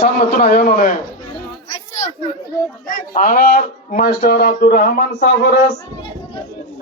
সামনে আয়োনে আর মাস্টার আব্দুর রহমান সাফারেস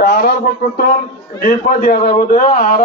আর ফকতুন গিফট দিয়া যাব দে আর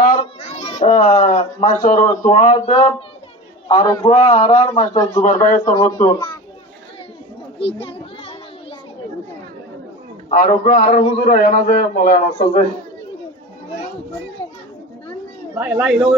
মাস্টার তোহাদ আর গুয়া আর মাস্টার দুবার ভাই তরফতুন আর গুয়া আর হুজুর আয়ানা যে মলায় আসল যে লাই লো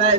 লাই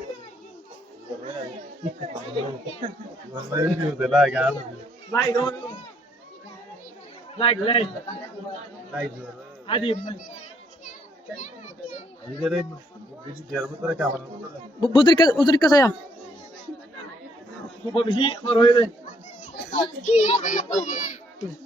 उधर का saya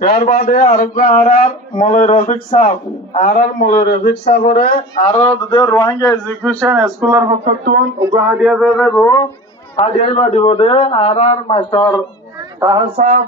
यार बाद है आर मलय रफिक साहब आर मलय रफिक साहब रे आर दे रोहिंग्या एजुकेशन स्कूलर फक्तुन उगा हादिया दे रो हादिया बादी बदे आर मास्टर ताहर साहब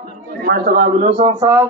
मास्टर अबुल हुसैन साहब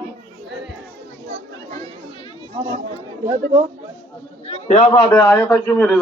या बाद है आया था कि मेरे